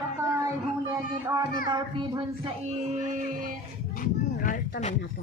Pakai hunian din o ni Taupin hun sa tamin na po.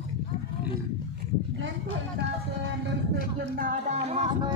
Ganito natin ng stadium na dama ano.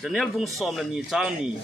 Daniel bung som la ni chang ni.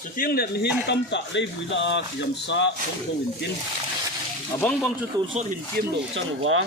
Chiting le mi hin tam ta lei bui la ki jam sa thong ko win tin. Abang bang chu tun sot hin kim lo chang wa